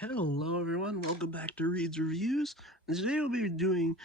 Hello everyone, welcome back to Reed's Reviews, and today we'll be doing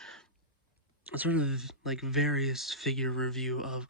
a sort of like various figure review of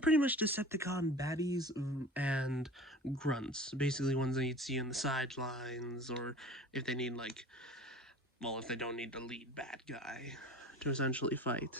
pretty much Decepticon baddies and grunts, basically ones that you'd see on the sidelines, or if they need if they don't need the lead bad guy to essentially fight.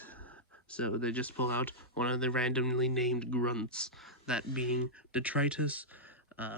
So they just pull out one of the randomly named grunts, that being Detritus,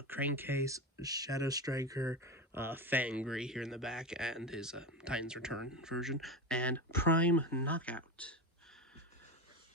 Crankcase, Shadow Striker, Fangry here in the back, and his Titan's Return version, and Prime Knockout.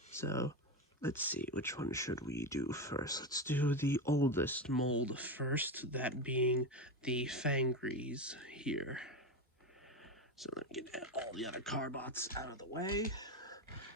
So let's see, which one should we do first? Let's do the oldest mold first, that being the Fangrys here. So let me get all the other Carbots out of the way.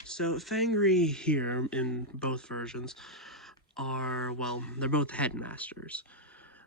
So Fangry here in both versions are, well, they're both headmasters.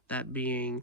That being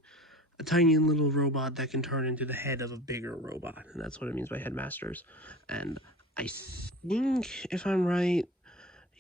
a tiny little robot that can turn into the head of a bigger robot, and that's what it means by headmasters. And I think, if I'm right,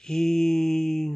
I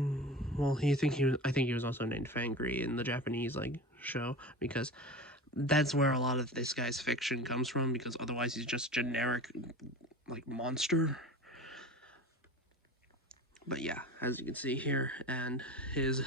think he was also named Fangry in the Japanese show, because that's where a lot of this guy's fiction comes from, because otherwise he's just generic monster. But yeah, as you can see here, and his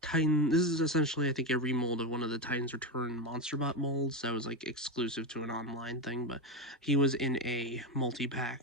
Titan, this is essentially, I think, a remold of one of the Titan's Return Monsterbot molds that was exclusive to an online thing, but he was in a multi-pack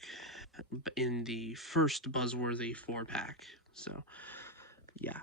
in the first Buzzworthy 4-pack. So yeah,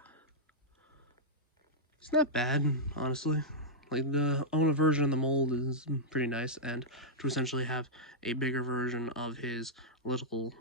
it's not bad, honestly. The Ona version of the mold is pretty nice, and to essentially have a bigger version of his little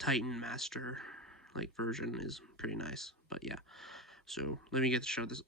Titan Master version is pretty nice. But yeah, so let me get to show this.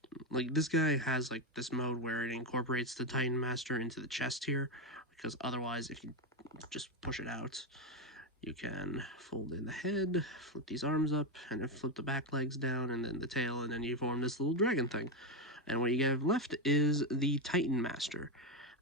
This guy has this mode where it incorporates the Titan Master into the chest here, because otherwise if you just push it out, you can fold in the head, flip these arms up, and then flip the back legs down, and then the tail, and then you form this little dragon thing. And what you have left is the Titan Master.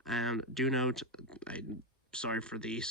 And do note, I'm sorry for the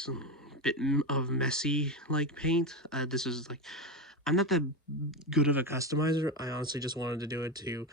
bit of messy paint. This is I'm not that good of a customizer. I honestly just wanted to do it to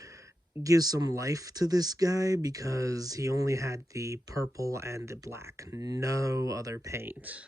give some life to this guy, because he only had the purple and the black, no other paint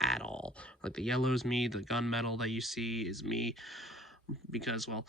at all. The yellow is me, the gunmetal that you see is me, because, well,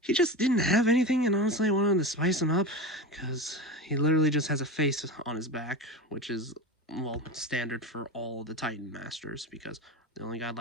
he just didn't have anything, and honestly I wanted to spice him up, because he literally just has a face on his back, which is, well, standard for all the Titan Masters, because they only got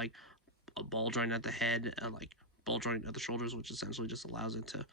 a ball joint at the head and ball joint at the shoulders, which essentially just allows it to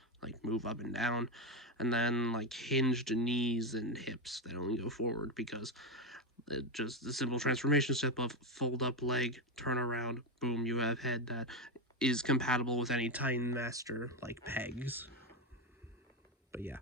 move up and down, and then hinged knees and hips that only go forward, because it just the simple transformation step of fold up leg, turn around, boom, you have head that is compatible with any Titan Master pegs. But yeah,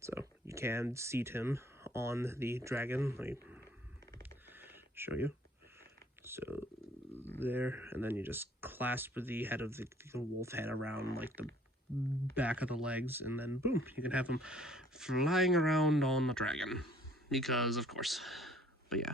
so you can seat him on the dragon. Let me show you. So there, and then you just clasp the head of the wolf head around the back of the legs, and then boom, you can have him flying around on the dragon, because of course. But yeah,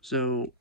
so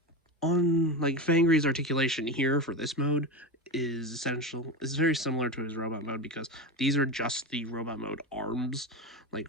on Fangry's articulation here for this mode is very similar to his robot mode, because these are just the robot mode arms,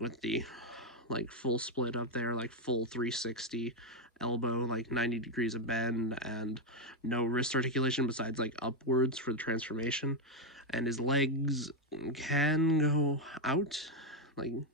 with the full split up there, full 360 elbow, 90 degrees of bend, and no wrist articulation besides upwards for the transformation. And his legs can go out,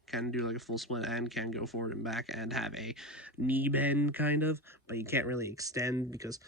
can do a full split, and can go forward and back, and have a knee bend kind of, but you can't really extend, because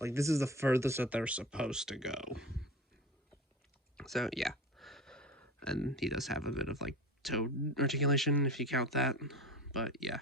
this is the furthest that they're supposed to go. So yeah, and he does have a bit of toe articulation if you count that. But yeah,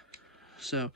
so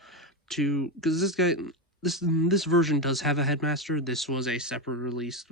because this version does have a headmaster. This was a separate release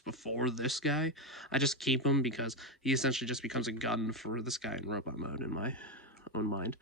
before this guy. I just keep him because he essentially just becomes a gun for this guy in robot mode in my own mind.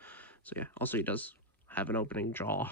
So yeah, also he does have an opening jaw,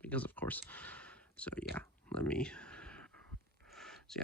because of course. So yeah,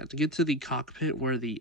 to get to the cockpit where the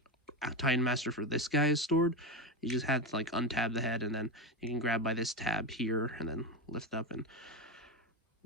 Titan Master for this guy is stored, you just have to untab the head, and then you can grab by this tab here, and then lift up and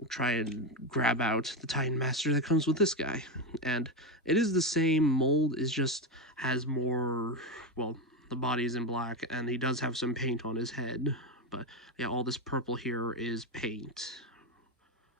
try and grab out the Titan Master that comes with this guy. And it is the same mold, it just has more, well, the body's in black, and he does have some paint on his head, but yeah, all this purple here is paint.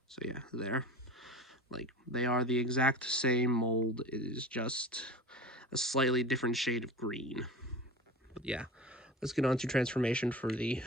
So yeah, there. Like, they are the exact same mold. It is just a slightly different shade of green. But yeah, let's get on to transformation for the,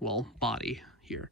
well, body here.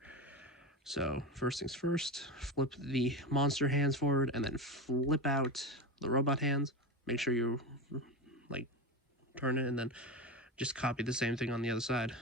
So first things first, flip the monster hands forward and then flip out the robot hands. Make sure you like turn it and then just copy the same thing on the other side.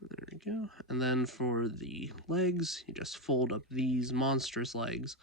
There we go. And then for the legs, you just fold up these monstrous legs.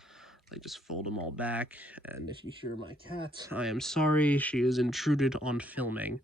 Like, just fold them all back. And if you hear my cat, I am sorry, she is intruded on filming.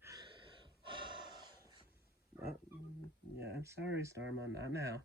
Yeah, I'm sorry, Starmon, not now.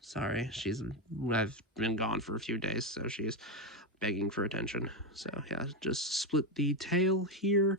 Sorry, I've been gone for a few days, so she's begging for attention. So yeah, just split the tail here,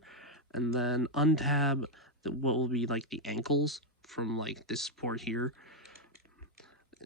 and then untab what will be like the ankles from like this port here.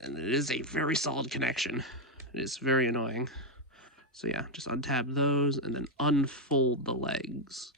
And it is a very solid connection. It is very annoying. So yeah, just untab those and then unfold the legs.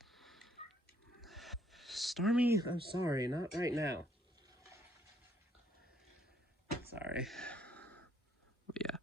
Starmie, I'm sorry, not right now. Sorry. Yeah.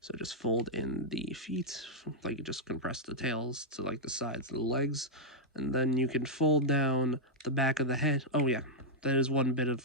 So just fold in the feet, like just compress the tails to like the sides of the legs, and then you can fold down the back of the head. Oh yeah, that is one bit of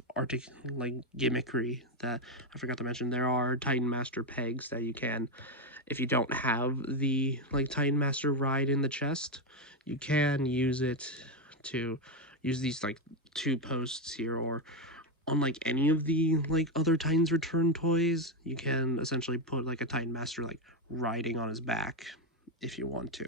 like gimmickry that I forgot to mention. There are Titan Master pegs that you can, if you don't have the like Titan Master ride in the chest, you can use it to use these like two posts here, or unlike any of the like other Titans Return toys, you can essentially put like a Titan Master like riding on his back if you want to.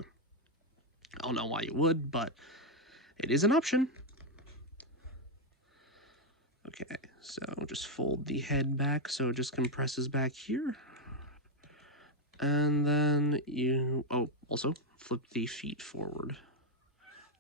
I don't know why you would, but it is an option. Okay, so just fold the head back so it just compresses back here. And then you, oh, also flip the feet forward.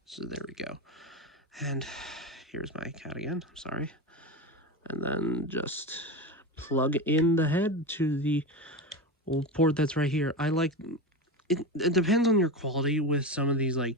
So there we go. And here's my cat again, sorry. And then just plug in the head to the port that's right here. I like it depends on your quality with some of these like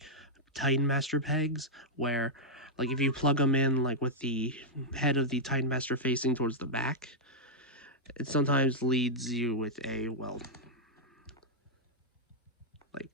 Titan Master pegs, where like if you plug them in like with the head of the Titan Master facing towards the back, it sometimes leads you with a, well, like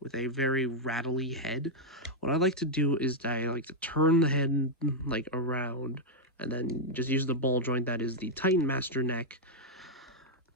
with a very rattly head. What I like to do is I like to turn the head like around and then just use the ball joint that is the Titan Master neck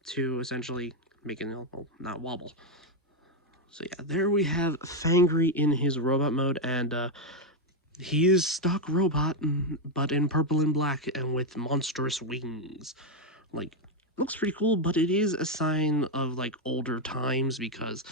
to essentially make it not wobble. So yeah, there we have Fangry in his robot mode, and he is stock robot, but in purple and black and with monstrous wings. Like, looks pretty cool, but it is a sign of like older times because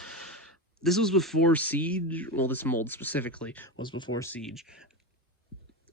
this was before Siege. Well, this mold specifically was before Siege,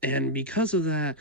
and because of that,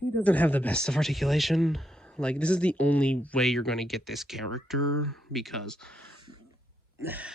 he doesn't have the best of articulation. Like, this is the only way you're going to get this character because,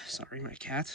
sorry, my cat.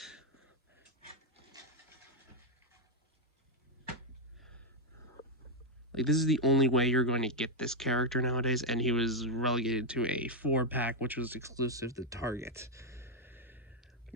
Like, this is the only way you're going to get this character nowadays, and he was relegated to a 4-pack, which was exclusive to Target.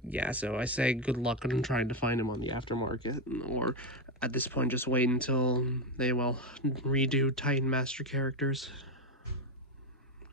Yeah, so I say good luck on trying to find him on the aftermarket, or at this point just wait until they, well, redo Titan Master characters.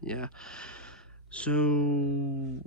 Yeah. So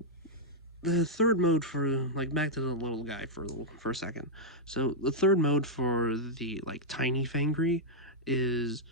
the third mode for, like, back to the little guy for a second. So the third mode for the like tiny Fangry is,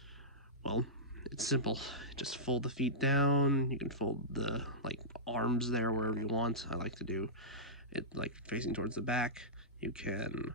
well, it's simple. Just fold the feet down. You can fold the like arms there wherever you want. I like to do it like facing towards the back. You can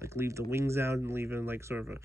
like leave the wings out and leave it like sort of a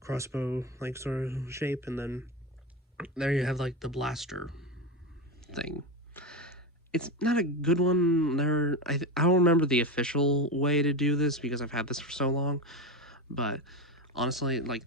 crossbow like sort of shape, and then there you have like the blaster thing. It's not a good one. I don't remember the official way to do this because I've had this for so long, but honestly, like,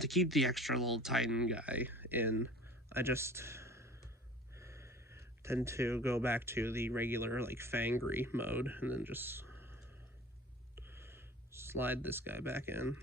to keep the extra little Titan guy in, I just tend to go back to the regular like Fangry mode and then just slide this guy back in,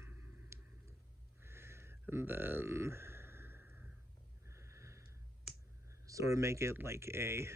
and then sort of make it like a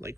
like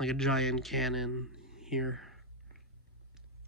a giant cannon here,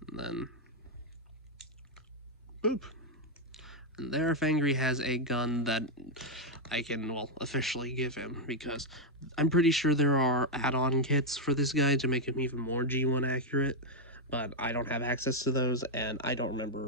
and then boop. And there Fangry has a gun that I can, well, officially give him, because I'm pretty sure there are add-on kits for this guy to make him even more G1 accurate, but I don't have access to those, and I don't remember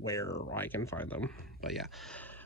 where I can find them. But yeah,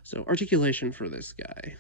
so articulation for this guy.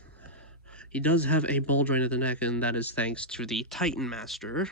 He does have a ball joint at the neck, and that is thanks to the Titan Master.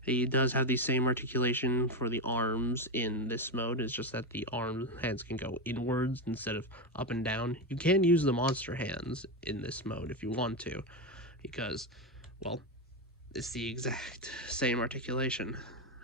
He does have the same articulation for the arms in this mode. It's just that the arm hands can go inwards instead of up and down. You can use the monster hands in this mode if you want to, because, well, it's the exact same articulation.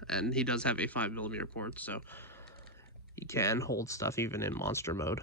And he does have a 5mm port, so he can hold stuff even in monster mode.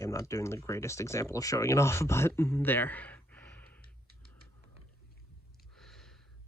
I am not doing the greatest example of showing it off, but there.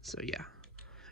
So yeah.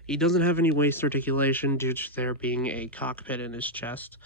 He doesn't have any waist articulation due to there being a cockpit in his chest.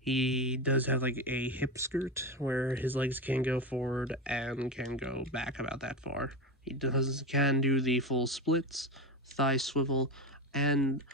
He does have like a hip skirt where his legs can go forward and can go back about that far. He can do the full splits, thigh swivel, and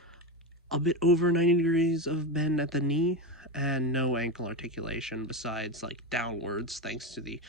a bit over 90 degrees of bend at the knee, and no ankle articulation besides like downwards thanks to the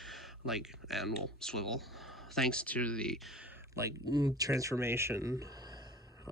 and well, swivel thanks to the transformation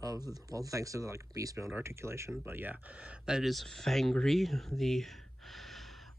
of, well, thanks to the beast mode articulation. But yeah, that is Fangry, the,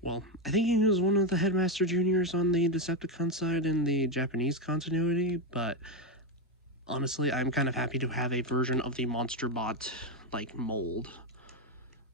well, I think he was one of the Headmaster Juniors on the Decepticon side in the Japanese continuity, but honestly, I'm kind of happy to have a version of the Monster Bot mold.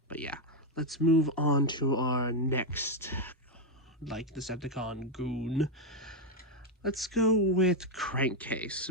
But yeah, let's move on to our next Decepticon goon. Let's go with Crankcase.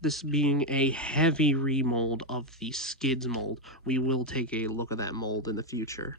This being a heavy remold of the Skids mold. We will take a look at that mold in the future.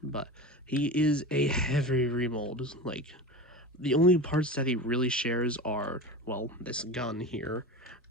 But he is a heavy remold. The only parts that he really shares are, well, this gun here,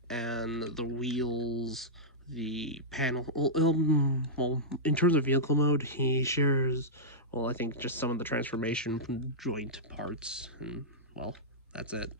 and the wheels, the panel. Well, in terms of vehicle mode, he shares, well, I think just some of the transformation joint parts, and, well, that's it.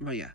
But yeah,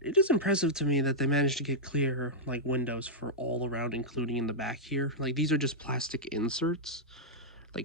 it is impressive to me that they managed to get clear windows for all around, including in the back here. These are just plastic inserts,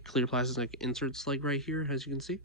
clear plastic inserts right here, as you can see,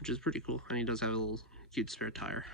which is pretty cool. And he does have a little cute spare tire.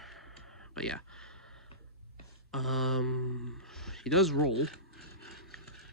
But yeah, he does roll.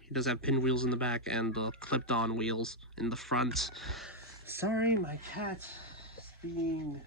He does have pinwheels in the back and the clipped-on wheels in the front. Sorry, my cat is being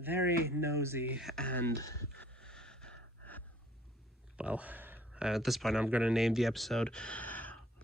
very nosy, and, well, at this point I'm going to name the episode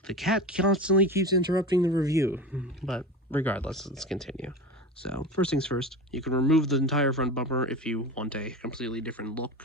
"The Cat Constantly Keeps Interrupting the Review." But regardless, let's continue. So, first things first, you can remove the entire front bumper if you want a completely different look,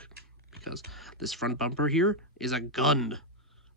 because this front bumper here is a gun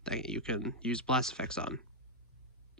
that you can use blast effects on.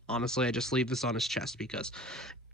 Honestly, I just leave this on his chest because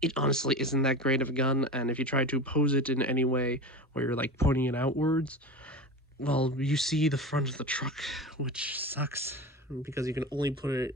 it honestly isn't that great of a gun, and if you try to pose it in any way where you're pointing it outwards, well, you see the front of the truck, which sucks because you can only put it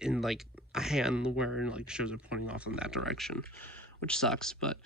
in a hand where it shows it pointing off in that direction, which sucks, but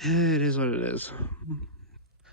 it is what it is.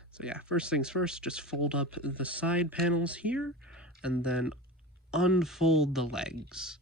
So yeah, first things first, just fold up the side panels here, and then unfold the legs.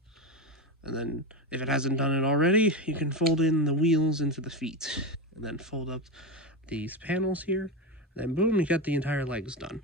And then, if it hasn't done it already, you can fold in the wheels into the feet. And then fold up these panels here. And then boom, you got the entire legs done.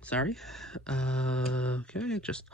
Sorry. Okay, just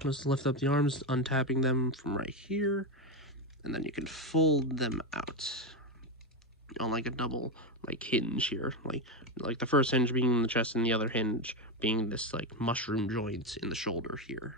just lift up the arms, untapping them from right here. And then you can fold them out on a double hinge here, like the first hinge being in the chest and the other hinge being this mushroom joint in the shoulder here.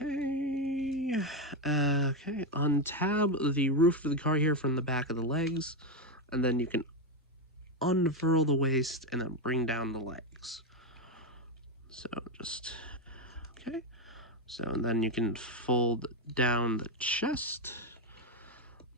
Okay, untab the roof of the car here from the back of the legs, and then you can unfurl the waist and then bring down the legs. So just okay. So and then you can fold down the chest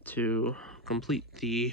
to complete the,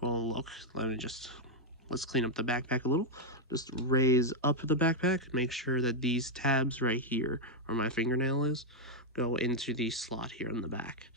well, look, let's clean up the backpack a little. Just raise up the backpack, make sure that these tabs right here, where my fingernail is, go into the slot here in the back.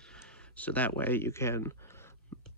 So that way you can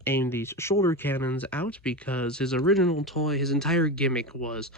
aim these shoulder cannons out because his original toy, his entire gimmick was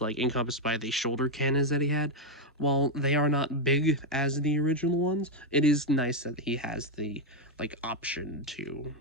like encompassed by the shoulder cannons that he had. While they are not big as the original ones, it is nice that he has the like option to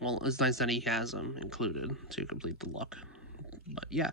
it's nice that he has them included to complete the look. But yeah,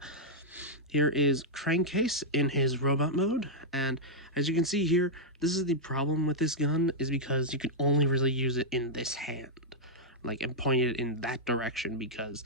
here is Crankcase in his robot mode, and as you can see here, this is the problem with this gun, is because you can only really use it in this hand, like, and point it in that direction, because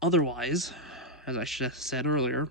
otherwise, as I said earlier,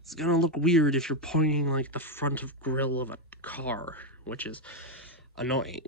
it's gonna look weird if you're pointing, like, the front of grill of a car, which is annoying.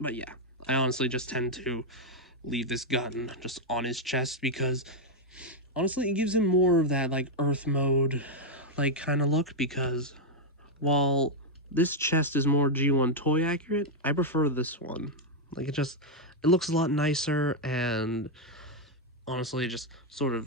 But yeah, I honestly just tend to leave this gun just on his chest because honestly it gives him more of that like earth mode like kind of look, because while this chest is more G1 toy accurate, I prefer this one. Like it looks a lot nicer, and honestly it just sort of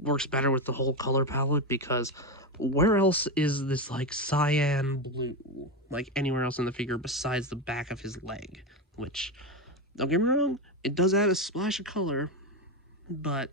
works better with the whole color palette, because where else is this like cyan blue like anywhere else in the figure besides the back of his leg, which, don't get me wrong, it does add a splash of color, but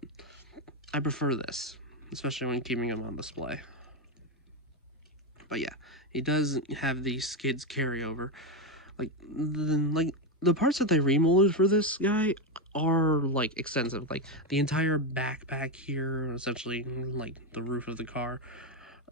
I prefer this, especially when keeping him on display. But yeah, he does have the skids carryover. Like the parts that they remolded for this guy are like extensive. Like the entire backpack here, essentially like the roof of the car,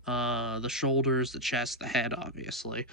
the shoulders, the chest, the head, obviously,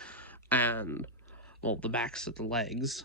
and well, the backs of the legs.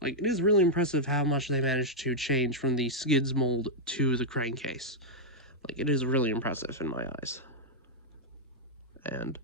Like, it is really impressive how much they managed to change from the skids mold to the crankcase. Like, it is really impressive in my eyes. And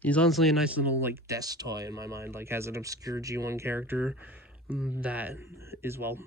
he's honestly a nice little, like, desk toy in my mind. Like, has an obscure G1 character that is, well,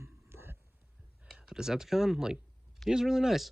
a Decepticon. Like, he's really nice.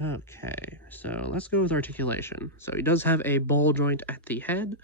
Okay, so let's go with articulation. So he does have a ball joint at the head.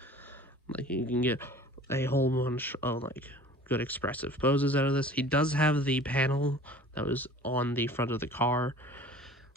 Like, you can get a whole bunch of, like, good expressive poses out of this. He does have the panel that was on the front of the car.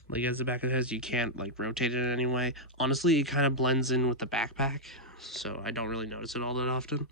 Like, as the back of it has, you can't, like, rotate it in any way. Honestly, it kind of blends in with the backpack, so I don't really notice it all that often.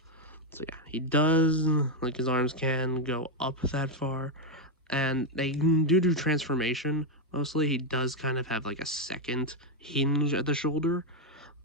So, yeah, he does, like, his arms can go up that far, and they do transformation. Mostly, he does kind of have, like, a second hinge at the shoulder,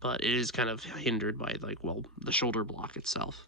but it is kind of hindered by, like, well, the shoulder block itself.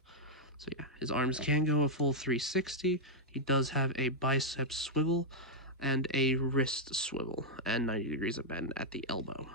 So yeah, his arms can go a full 360. He does have a bicep swivel and a wrist swivel and 90 degrees of bend at the elbow.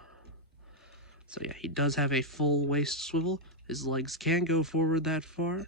So yeah, he does have a full waist swivel. His legs can go forward that far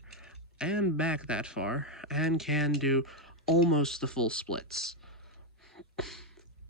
and back that far, and can do almost the full splits.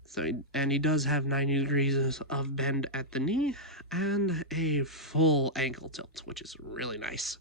So, and he does have 90 degrees of bend at the knee and a full ankle tilt, which is really nice.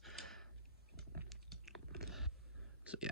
So yeah,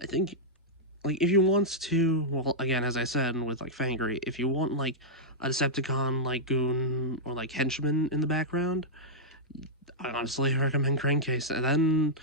I think, like, if you want to, well, again, as I said with like Fangry, if you want like a Decepticon like goon or like henchman in the background, I honestly recommend Crankcase. And then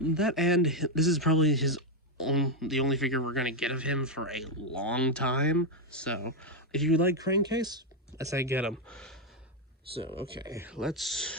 that, and this is probably the only figure we're gonna get of him for a long time. So if you like Crankcase, I say get him. So okay, let's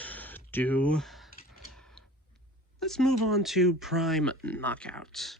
move on to Prime Knockout.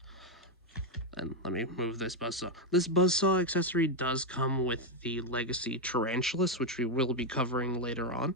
And let me move this buzzsaw. This buzzsaw accessory does come with the Legacy Tarantulas, which we will be covering later on.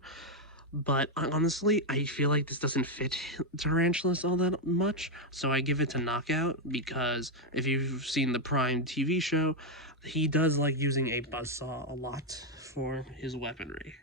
But honestly, I feel like this doesn't fit Tarantulas all that much, so I give it to Knockout, because if you've seen the Prime TV show, he does like using a buzzsaw a lot for his weaponry.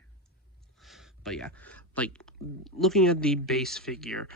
But yeah, like, looking at the base figure,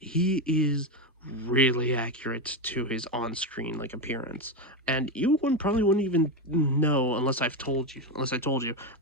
he is really accurate to his on-screen like appearance, and you probably wouldn't even know unless I told you.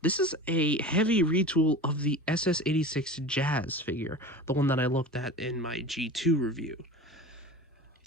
This is a heavy retool of the SS86 Jazz figure, the one that I looked at in my G2 review.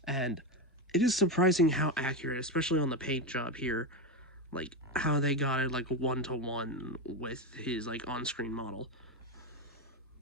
And it is surprising how accurate, especially on the paint job here, like how they got it like 1-to-1 with his like on-screen model.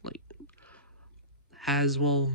Like, has, well,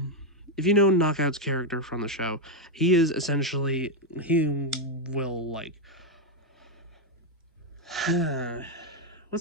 if you know Knockout's character from the show, he is essentially, he will like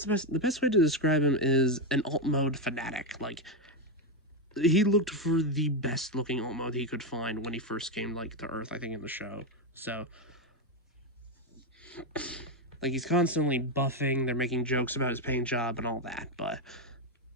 the best way to describe him is an alt mode fanatic. Like, he looked for the best looking alt mode he could find when he first came like to Earth, I think, in the show. So like, he's constantly buffing, they're making jokes about his paint job and all that, but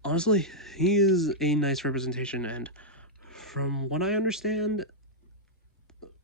honestly, he is a nice representation, and from what I understand,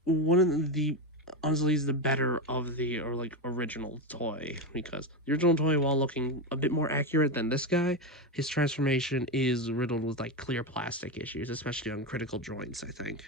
one of the honestly he's the better of the or like original toy, because the original toy, while looking a bit more accurate than this guy, his transformation is riddled with like clear plastic issues, especially on critical joints, I think.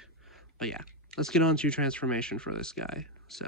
But yeah, let's get on to transformation for this guy. So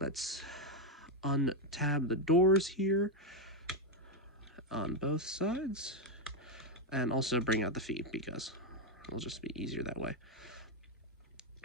let's untab the doors here on both sides, and also bring out the feet because it'll just be easier that way.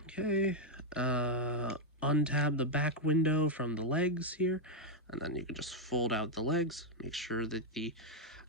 Okay, untab the back window from the legs here, and then you can just fold out the legs. Make sure that the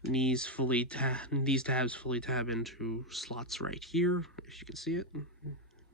these tabs fully tab into slots right here, if you can see it.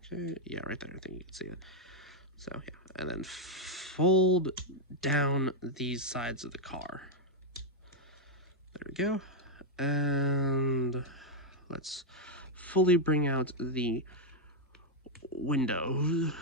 Okay, yeah, right there, I think you can see it. So yeah, and then fold down these sides of the car. There we go. And let's fully bring out the window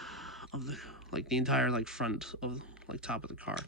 of the like the entire like front of like top of the car.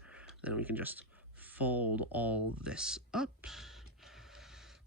Then we can just fold all this up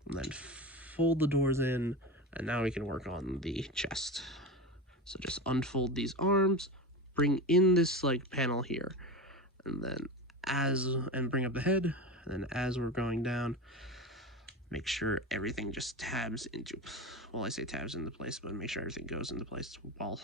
and then fold the doors in, and now we can work on the chest. So just unfold these arms, bring in this like panel here, and then and bring up the head, and then as we're going down, make sure everything just tabs into, well, I say tabs into place, but make sure everything goes into place while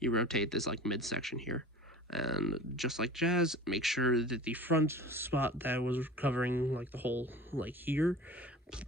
you rotate this like midsection here. And just like Jazz, make sure that the front spot that was covering like the whole like here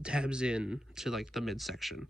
tabs in to like the midsection.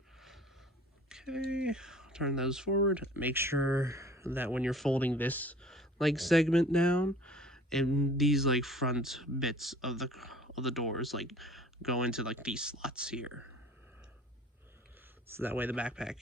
Okay, turn those forward. Make sure that when you're folding this like segment down, and these like front bits of the doors like go into like these slots here, so that way the backpack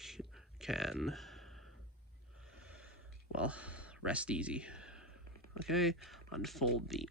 can, well, rest easy. Okay, unfold the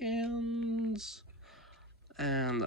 hands, and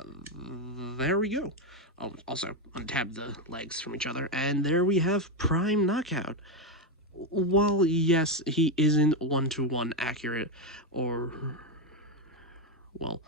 there we go. I'll also untab the legs from each other, and there we have Prime Knockout. While yes, he isn't one-to-one accurate, or well,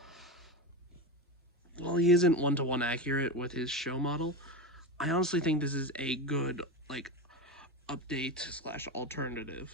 he isn't one-to-one accurate with his show model, I honestly think this is a good like update slash alternative,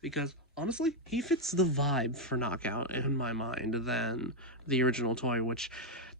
because honestly he fits the vibe for Knockout in my mind than the original toy, which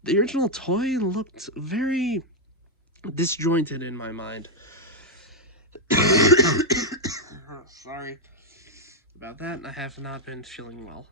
the original toy looked very disjointed in my mind. Sorry about that, I have not been feeling well.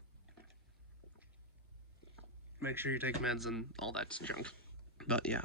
Make sure you take meds and all that junk. But yeah,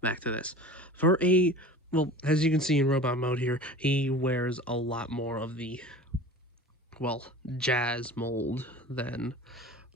back to this. For a, well, as you can see in robot mode here, he wears a lot more of the, well, Jazz mold than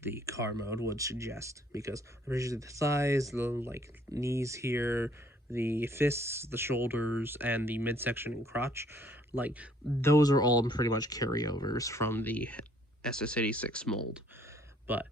the car mode would suggest, because I'm pretty sure the thighs, the like knees here, the fists, the shoulders, and the midsection and crotch, like those are all pretty much carryovers from the SS86 mold. But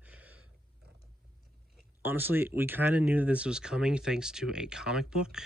honestly, we kind of knew this was coming thanks to a comic book,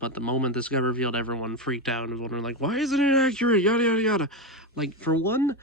but the moment this got revealed, everyone freaked out and was wondering, like, why isn't it accurate, yada yada yada. Like, for one,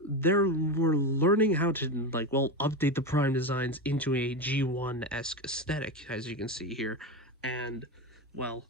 we're learning how to, like, well, update the Prime designs into a G1-esque aesthetic, as you can see here. And, well,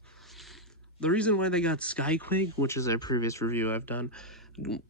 the reason why they got Skyquake, which is a previous review I've done,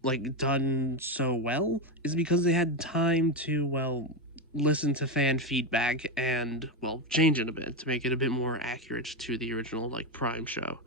like, done so well, is because they had time to, well, listen to fan feedback and, well, change it a bit to make it a bit more accurate to the original, like, Prime show.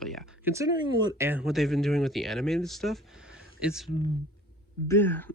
But yeah, considering what they've been doing with the animated stuff, it's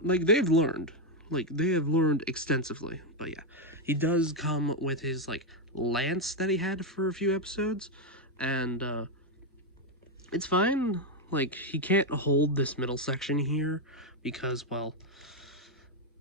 like they have learned extensively. But yeah, he does come with his like lance that he had for a few episodes, and it's fine. Like, he can't hold this middle section here because, well,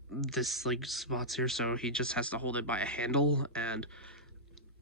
this like spots here, so he just has to hold it by a handle, and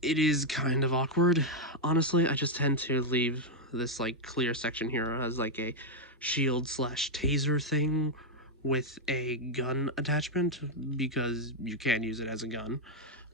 it is kind of awkward. Honestly, I just tend to leave this like clear section here as like a shield slash taser thing, with a gun attachment because you can use it as a gun.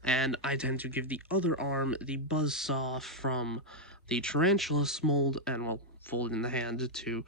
And I tend to give the other arm the buzzsaw from the Tarantulas mold and, well, fold it in the hand to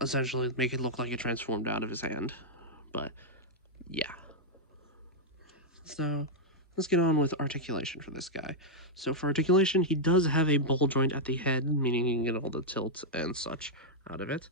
essentially make it look like it transformed out of his hand. But, yeah. So, let's get on with articulation for this guy. So for articulation, he does have a ball joint at the head, meaning he can get all the tilt and such out of it.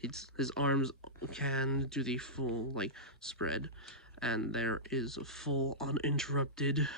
His arms can do the full, like, spread, and there is a full uninterrupted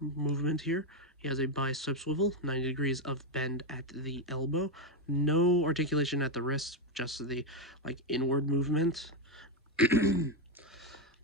movement here. He has a bicep swivel, 90 degrees of bend at the elbow, no articulation at the wrist, just the, like, inward movement.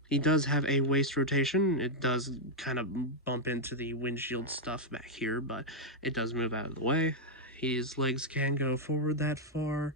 He does have a waist rotation. It does kind of bump into the windshield stuff back here, but it does move out of the way. His legs can go forward that far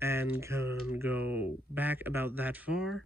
and can go back about that far.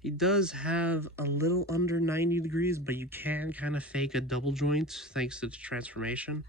He does have a little under 90 degrees, but you can kind of fake a double joint thanks to the transformation.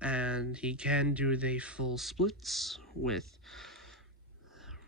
And he can do the full splits with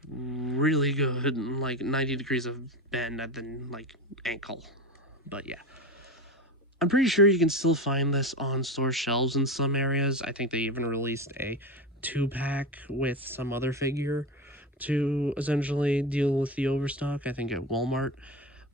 really good, like, 90 degrees of bend at the, like, ankle. But yeah, I'm pretty sure you can still find this on store shelves in some areas. I think they even released a 2-pack with some other figure to essentially deal with the overstock, I think at Walmart.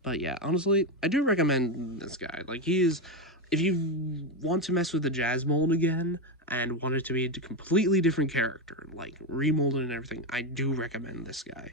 But yeah, honestly, I do recommend this guy. Like, if you want to mess with the Jazz mold again and want it to be a completely different character, like remolded and everything, I do recommend this guy.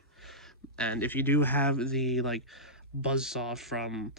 And if you do have the, like, buzzsaw from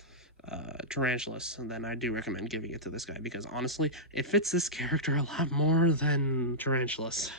Tarantulas, then I do recommend giving it to this guy, because honestly, it fits this character a lot more than Tarantulas.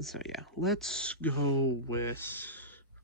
So yeah, let's go with,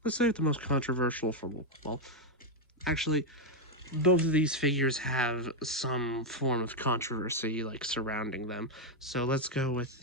let's say the most controversial from, well, actually, both of these figures have some form of controversy, like, surrounding them. So let's go with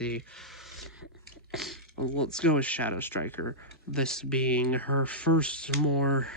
Shadow Striker. This being her first more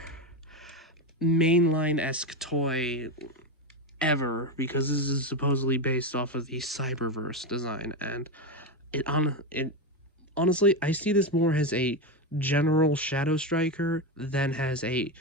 mainline-esque toy ever, because this is supposedly based off of the Cyberverse design, and honestly, I see this more as a general Shadow Striker than as a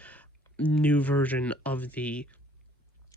new version of the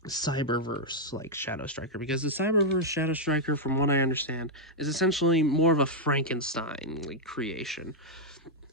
Cyberverse, like, Shadow Striker, because the Cyberverse Shadow Striker, from what I understand, is essentially more of a Frankenstein, like, creation,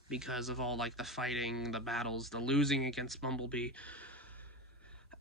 because of all, like, the fighting, the battles, the losing against Bumblebee.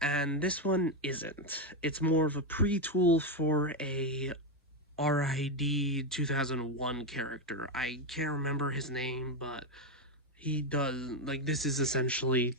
And this one isn't. It's more of a pre-tool for a RID 2001 character. I can't remember his name, but he does, like, this is essentially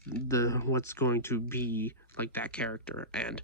what's going to be, like, that character, and,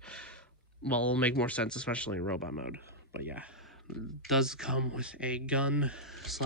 well, it'll make more sense, especially in robot mode. But yeah, it does come with a gun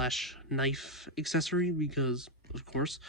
/ knife accessory, because, of course,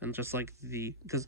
and just like because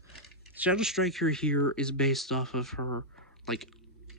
Shadow Striker here is based off of her, like,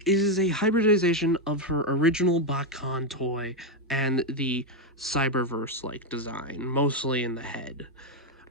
it is a hybridization of her original Bakkan toy and the Cyberverse, like, design, mostly in the head.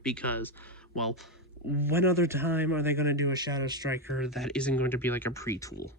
Because, well, when other time are they going to do a Shadow Striker that isn't going to be, like, a pre-tool?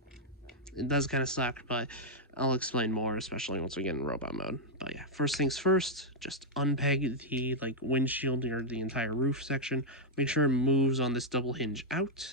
It does kind of suck, but I'll explain more, especially once we get in robot mode. But yeah, first things first, just unpeg the, like, windshield or the entire roof section. Make sure it moves on this double hinge out.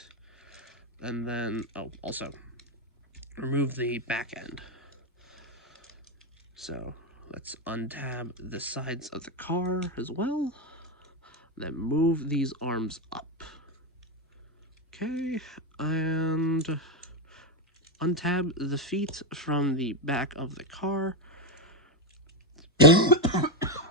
And then, oh, also, remove the back end. So let's untab the sides of the car as well. Then move these arms up. Okay, and untab the feet from the back of the car.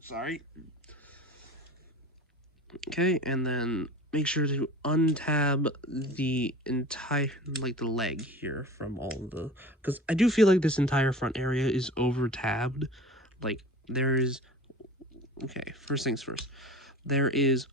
Sorry. Okay, and then make sure to untab the entire, like, the leg here from all of the, because I do feel like this entire front area is over tabbed. Like, there is, okay, first things first, there is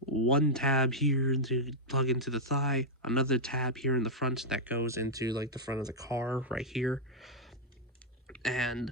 one tab here to plug into the thigh, another tab here in the front that goes into, like, the front of the car right here, and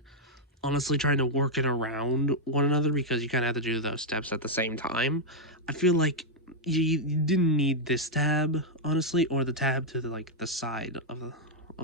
honestly trying to work it around one another, because you kind of have to do those steps at the same time. I feel like you didn't need this tab, honestly, or the tab to the, like, the side of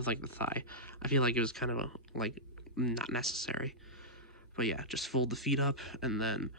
like, the thigh. I feel like it was kind of like, not necessary. But yeah, just fold the feet up, and then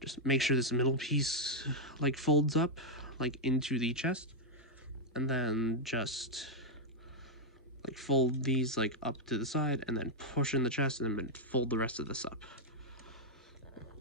just make sure this middle piece like folds up like into the chest, and then just like fold these like up to the side, and then push in the chest, and then fold the rest of this up.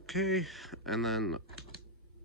Okay, and then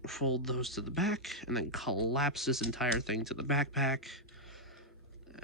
fold those to the back, and then collapse this entire thing to the backpack,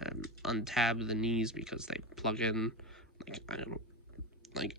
and untab the knees because they plug in.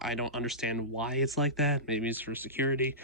I don't understand why it's like that. Maybe it's for security.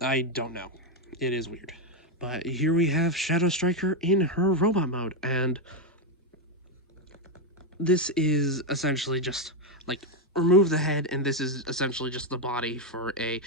I don't know. It is weird. But here we have Shadow Striker in her robot mode, and this is essentially just like remove the head, and this is essentially just the body for a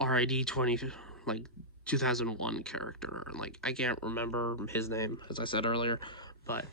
RID 20 like 2001 character. Like I can't remember his name as I said earlier, but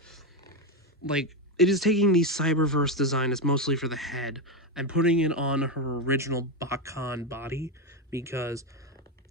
like it is taking the Cyberverse design as mostly for the head and putting it on her original Bakan body, because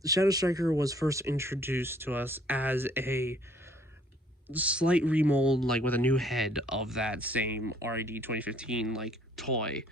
Shadow Striker was first introduced to us as a slight remold, like with a new head of that same RID 2015 like toy,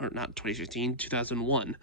or not 2015, 2001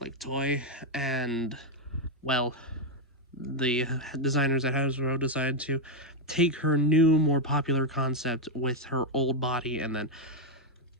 like toy, and well, the designers at Hasbro decided to take her new, more popular concept with her old body, and then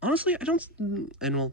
honestly, I don't, and well,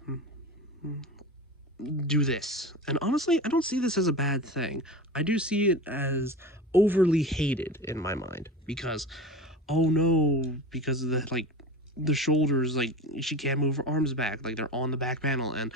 do this. And honestly, I don't see this as a bad thing. I do see it as overly hated in my mind, because oh no, because of the like the shoulders, like she can't move her arms back, like they're on the back panel, and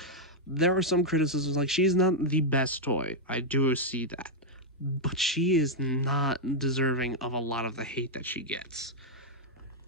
there are some criticisms like she's not the best toy. I do see that. But she is not deserving of a lot of the hate that she gets.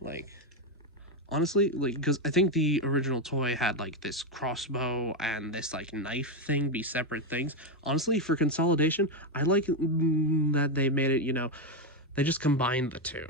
Like honestly, like because I think the original toy had like this crossbow and this like knife thing be separate things. Honestly, for consolidation, I like that they made it, they just combined the two.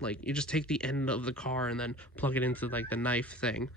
Like you just take the end of the car and then plug it into like the knife thing.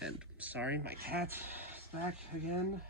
And sorry, my cat's back again.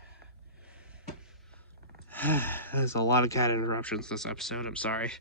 There's a lot of cat interruptions this episode, I'm sorry.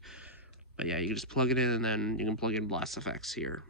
But yeah, you can just plug it in, and then you can plug in blast effects here.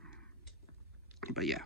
But yeah,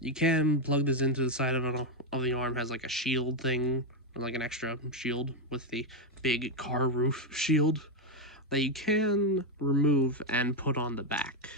you can plug this into the side of the arm, has like a shield thing, or like an extra shield with the big car roof shield that you can remove and put on the back.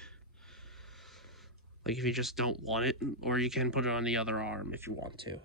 Like if you just don't want it, or you can put it on the other arm if you want to.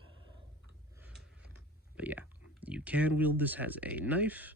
But yeah, you can wield this as a knife,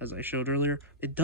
as I showed earlier. It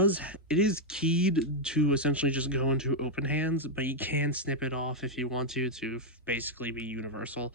is keyed to essentially just go into open hands, but you can snip it off if you want to basically be universal.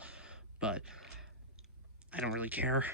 But I don't really care.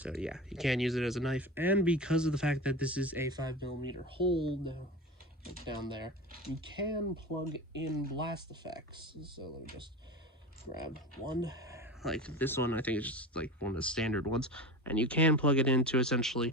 So yeah, you can use it as a knife, and because of the fact that this is a 5mm hole down there, you can plug in blast effects. So let me just grab one. Like this one, I think is just like one of the standard ones, and you can plug it in to essentially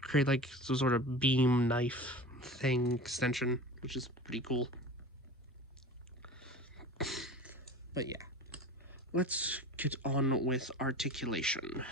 create like some sort of beam knife thing extension, which is pretty cool. But yeah, let's get on with articulation.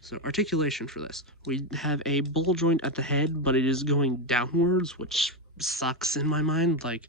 So articulation for this, we have a ball joint at the head, but it is going downwards, which sucks in my mind. Like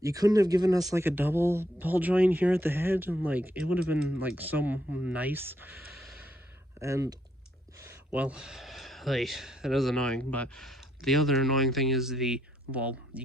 you couldn't have given us like a double ball joint here at the head, and like it would have been like so nice. And well, like that is annoying. But the other annoying thing is you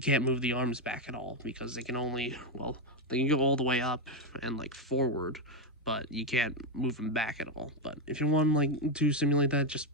can't move the arms back at all, because they can go all the way up and like forward, but you can't move them back at all. But if you want like to simulate that, just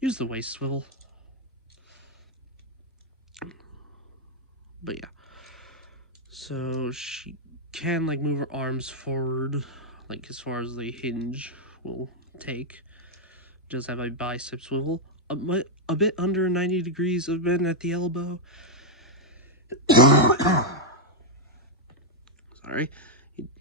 use the waist swivel. But yeah, so she can like move her arms forward, like as far as the hinge will take. Does have a bicep swivel, a bit under 90 degrees of bend at the elbow. Sorry.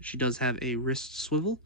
She does have a wrist swivel.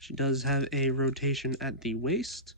She does have a rotation at the waist.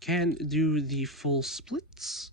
Can do the full splits.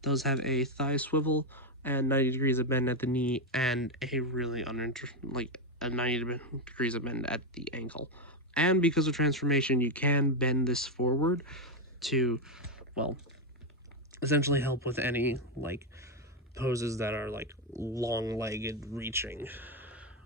Does have a thigh swivel and 90 degrees of bend at the knee, and a really a 90 degrees of bend at the ankle. And because of transformation, you can bend this forward to, well, essentially help with any like poses that are like long-legged reaching,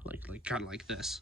like kind of like this.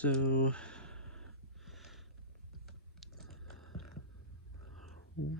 So,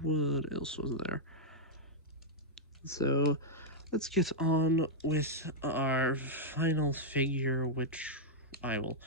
what else was there? So, let's get on with our final figure, which I will,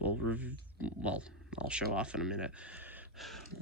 well, I'll show off in a minute.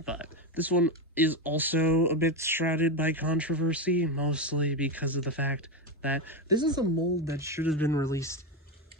But this one is also a bit shrouded by controversy, mostly because of the fact that this is a mold that should have been released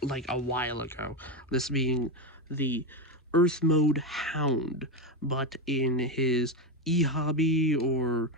like a while ago. This being the Earth Mode Hound, but in his e-hobby or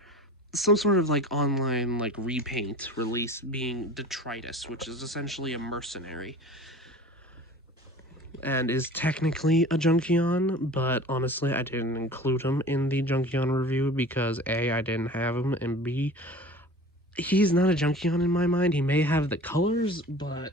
some sort of like online like repaint release being Detritus, which is essentially a mercenary and is technically a Junkion, but honestly I didn't include him in the Junkion review because A, I didn't have him, and B, he's not a Junkion in my mind. He may have the colors, but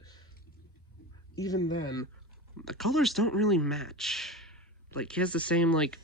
even then, the colors don't really match. Like, he has the same, like,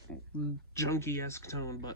junkie-esque tone, but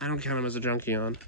I don't count him as a Junkion.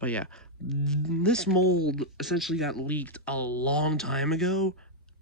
But yeah, this mold essentially got leaked a long time ago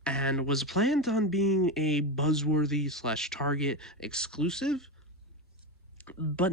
and was planned on being a buzzworthy / Target exclusive, but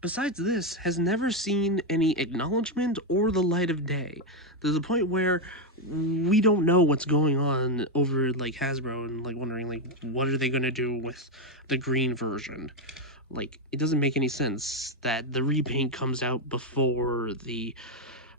besides this, has never seen any acknowledgement or the light of day. There's a point where we don't know what's going on over like Hasbro and like wondering like what are they gonna do with the green version. Like, it doesn't make any sense that the repaint comes out before the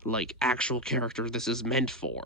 like actual character this is meant for.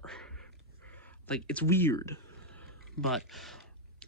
Like, it's weird. But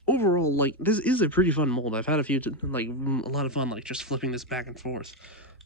overall, like, this is a pretty fun mold. I've had a lot of fun, like, just flipping this back and forth.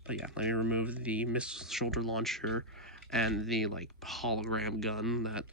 But yeah, let me remove the missile shoulder launcher and the, like, hologram gun that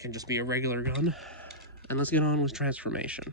can just be a regular gun. And let's get on with transformation.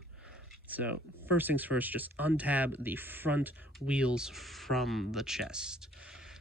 So, first things first, just untab the front wheels from the chest.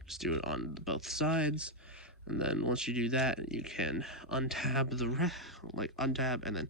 Just do it on both sides. And then once you do that, you can untab untab and then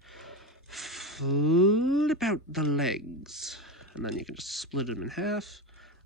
flip out the legs, and then you can just split them in half,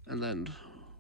and then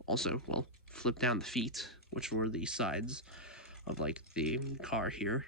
also, well, flip down the feet, which were the sides of like the car here,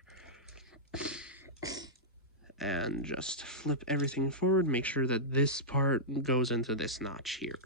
and just flip everything forward. Make sure that this part goes into this notch here,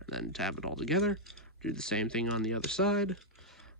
and then tab it all together. Do the same thing on the other side,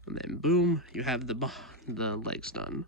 and then boom, you have the legs done.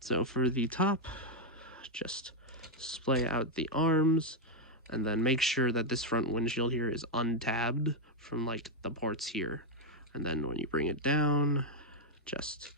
So for the top, just splay out the arms, and then make sure that this front windshield here is untabbed from like the ports here. And then when you bring it down, just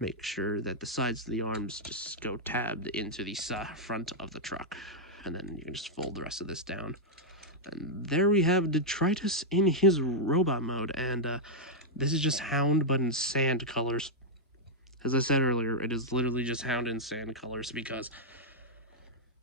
make sure that the sides of the arms just go tabbed into the front of the truck. And then you can just fold the rest of this down. And there we have Detritus in his robot mode, and this is just Hound but in sand colors. As I said earlier, it is literally just Hound in sand colors because,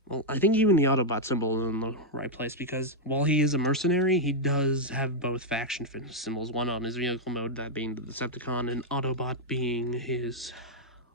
well, I think even the Autobot symbol is in the right place because while he is a mercenary, he does have both faction symbols, one on his vehicle mode, that being the Decepticon, and Autobot being his,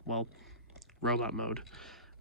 well, robot mode,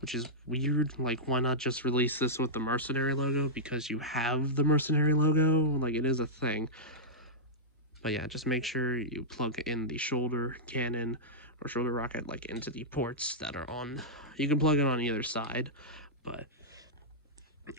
which is weird. Like, why not just release this with the mercenary logo? Because you have the mercenary logo, like, it is a thing. But yeah, just make sure you plug in the shoulder cannon or shoulder rocket, like, into the ports that are on. You can plug it on either side, but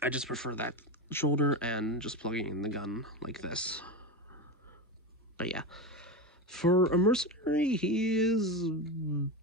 I just prefer that shoulder and just plugging in the gun like this. But yeah, for a mercenary, he is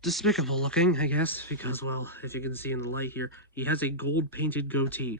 despicable looking, I guess, because, well, if you can see in the light here, he has a gold painted goatee.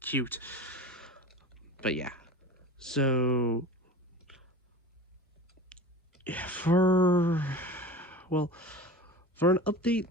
Cute. But yeah, so for an update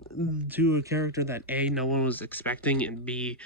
to a character that A, no one was expecting, and B,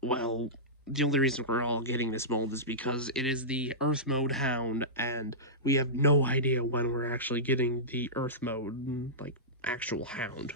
well, the only reason we're all getting this mold is because it is the Earth Mode Hound, and we have no idea when we're actually getting the Earth Mode, like, actual Hound.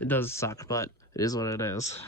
It does suck, but it is what it is.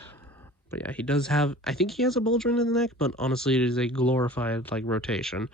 But yeah, he does have, I think he has a bulge joint in the neck, but honestly, it is a glorified, like, rotation.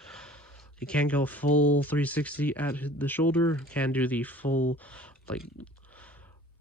He can go full 360 at the shoulder, can do the full,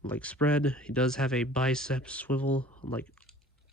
like spread. He does have a bicep swivel, like,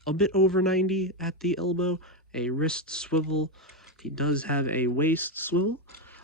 a bit over 90 at the elbow, a wrist swivel. He does have a waist swivel.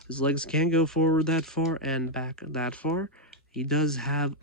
His legs can go forward that far and back that far. He does have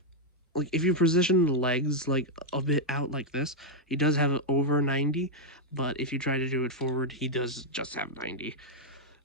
like if you position the legs like a bit out like this, he does have over 90, but if you try to do it forward, he does just have 90.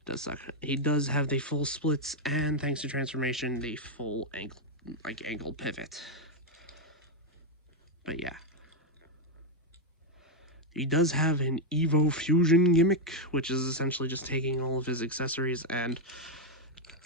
Does suck. He does have the full splits and thanks to transformation, the full ankle pivot. But yeah. He does have an Evo Fusion gimmick, which is essentially just taking all of his accessories and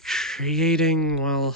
creating, well,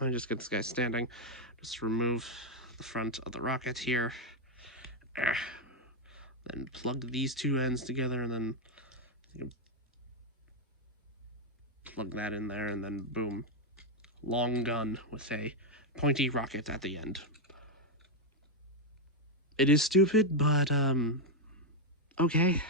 let me just get this guy standing. Just remove the front of the rocket here. Then plug these two ends together and then plug that in there and then boom. Long gun with a pointy rocket at the end. It is stupid, but okay.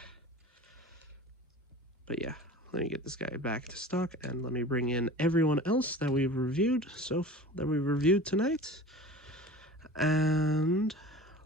But yeah, let me get this guy back to stock and let me bring in everyone else that we've reviewed tonight. And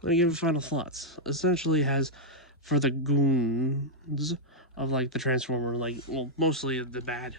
let me give final thoughts. Essentially has for the goons of like the Transformer, like well, mostly the bad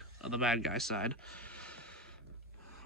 guy side.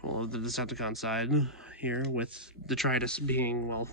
Well, the Decepticon side here with Detritus being, well,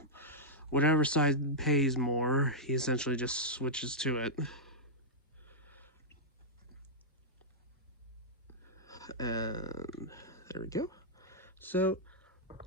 whatever side pays more, he essentially just switches to it. And there we go. So,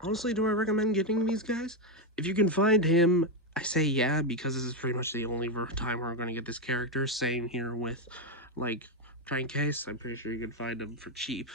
honestly, do I recommend getting these guys? If you can find him, I say yeah, because this is pretty much the only time we're going to get this character. Same here with, like, Crankcase. I'm pretty sure you can find him for cheap.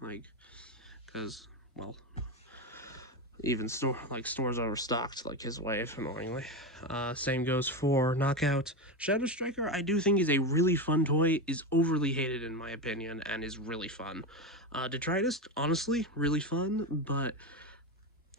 Like, because, well, even stores overstocked, like his wife, annoyingly. Same goes for Knockout. Shadow Striker, I do think is a really fun toy, is overly hated in my opinion, and is really fun. Detritus, honestly, really fun, but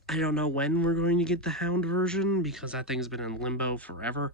I don't know when we're going to get the Hound version, because that thing's been in limbo forever.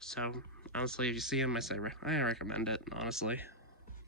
So, honestly, if you see him, I recommend it, honestly.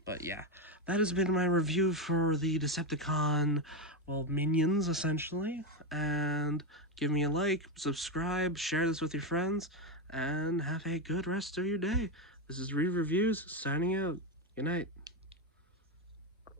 But yeah, that has been my review for the Decepticon, well, minions, essentially. And give me a like, subscribe, share this with your friends, and have a good rest of your day. This is Reviews, signing out. Good night.